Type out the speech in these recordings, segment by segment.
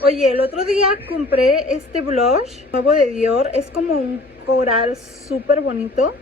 Oye, el otro día compré este blush nuevo de Dior. Es como un coral súper bonito.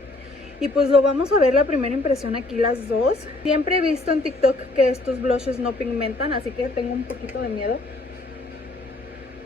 Y pues lo vamos a ver la primera impresión aquí las dos. Siempre he visto en TikTok que estos blushes no pigmentan, así que tengo un poquito de miedo.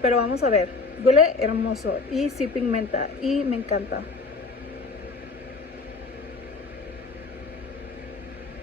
Pero vamos a ver. Huele hermoso y sí pigmenta y me encanta.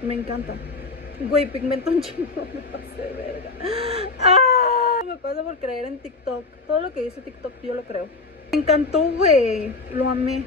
Me encanta. Güey, pigmenta un chingo, me pasé de verga. ¡Ah! Me pasa por creer en TikTok. Todo lo que dice TikTok yo lo creo. Me encantó, güey. Lo amé.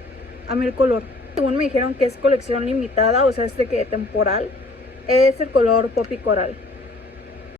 Amé el color. Según me dijeron que es colección limitada, o sea, es de que temporal. Es el color Poppy Coral.